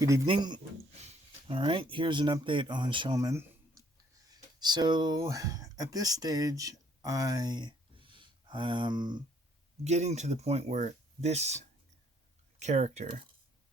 Good evening. All right, here's an update on Shomen. So, at this stage, I am getting to the point where this character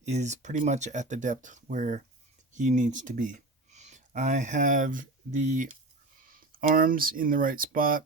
is pretty much at the depth where he needs to be. I have the arms in the right spot.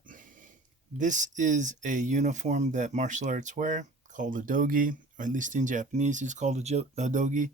This is a uniform that martial arts wear called a dogi, or at least in Japanese, it's called a dogi.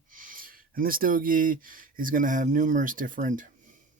And this dogi is going to have numerous different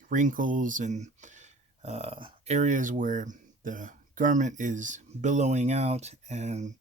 wrinkles and areas where the garment is billowing out and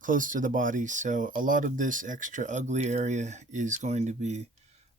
close to the body. So a lot of this extra ugly area is going to be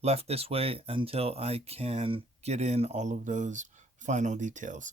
left this way until I can get in all of those final details.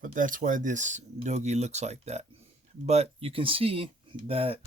But that's why this dogi looks like that. But you can see that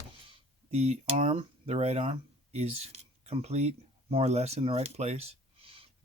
the right arm, is complete, more or less in the right place.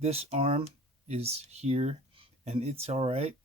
This arm is here and it's all right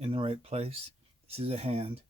in the right place. This is a hand.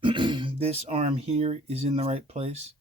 This arm here is in the right place,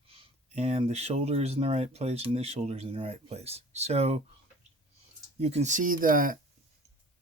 and the shoulder is in the right place, and this shoulder is in the right place. So you can see that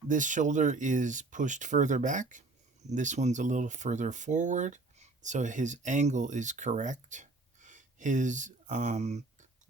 this shoulder is pushed further back. This one's a little further forward, so his angle is correct. His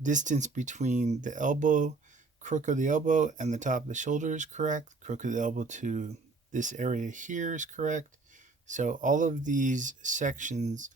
distance between the elbow, crook of the elbow, and the top of the shoulder is correct. Crook of the elbow to this area here is correct. So all of these sections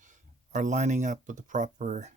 are lining up with the proper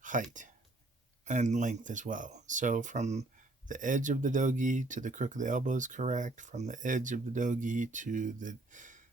height and length as well. So from the edge of the dogi to the crook of the elbow is correct, from the edge of the dogi to the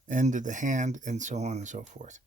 end of the hand, and so on and so forth.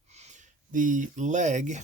The leg,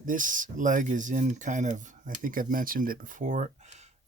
this leg is in kind of, I think I've mentioned it before,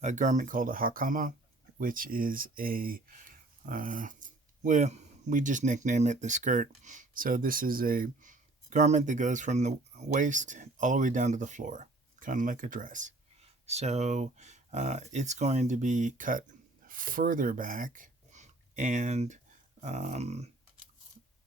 a garment called a hakama, which is well, we just nickname it the skirt. So this is a garment that goes from the waist all the way down to the floor, kind of like a dress. So it's going to be cut further back and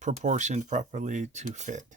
proportioned properly to fit.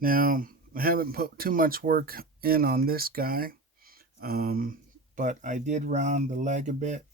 Now, I haven't put too much work in on this guy, but I did round the leg a bit,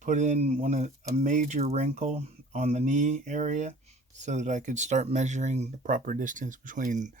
put in a major wrinkle on the knee area so that I could start measuring the proper distance between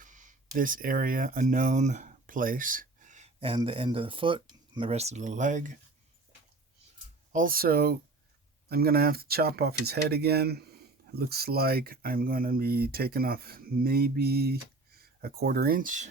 this area, a known place, and the end of the foot and the rest of the leg. Also, I'm going to have to chop off his head again. It looks like I'm going to be taking off maybe a 1/4 inch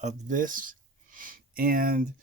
of this, and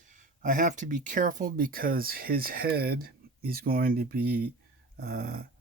I have to be careful because his head is going to be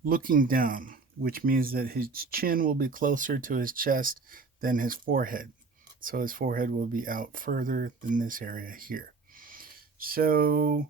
looking down, which means that his chin will be closer to his chest than his forehead. So his forehead will be out further than this area here. So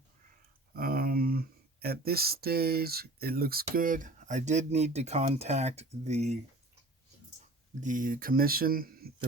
at this stage, it looks good. I did need to contact the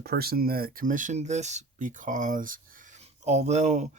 person that commissioned this, because although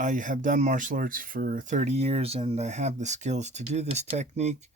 I have done martial arts for 30 years and I have the skills to do this technique,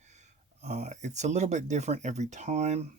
it's a little bit different every time.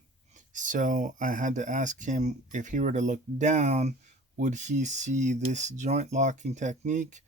So I had to ask him, if he were to look down, would he see this joint locking technique,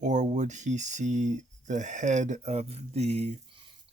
or would he see the head of the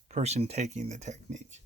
person taking the technique?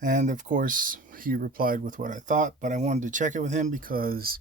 And of course, he replied with what I thought, but I wanted to check it with him because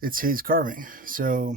it's his carving. So,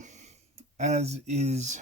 as is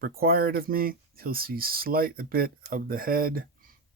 required of me, he'll see a bit of the head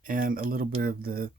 and a little bit of the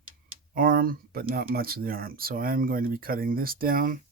arm, but not much of the arm. So I'm going to be cutting this down,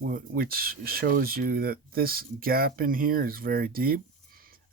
which shows you that this gap in here is very deep,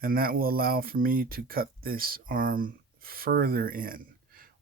and that will allow for me to cut this arm further in,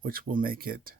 which will make it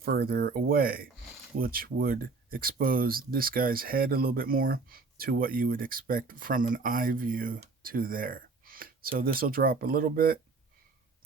further away, which would expose this guy's head a little bit more to what you would expect from an eye view to there. So this will drop a little bit,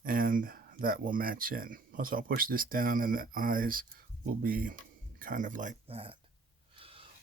and that will match in. Also, I'll push this down and the eyes will be kind of like that.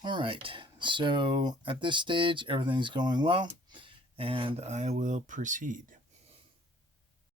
All right, so at this stage, everything's going well, and I will proceed.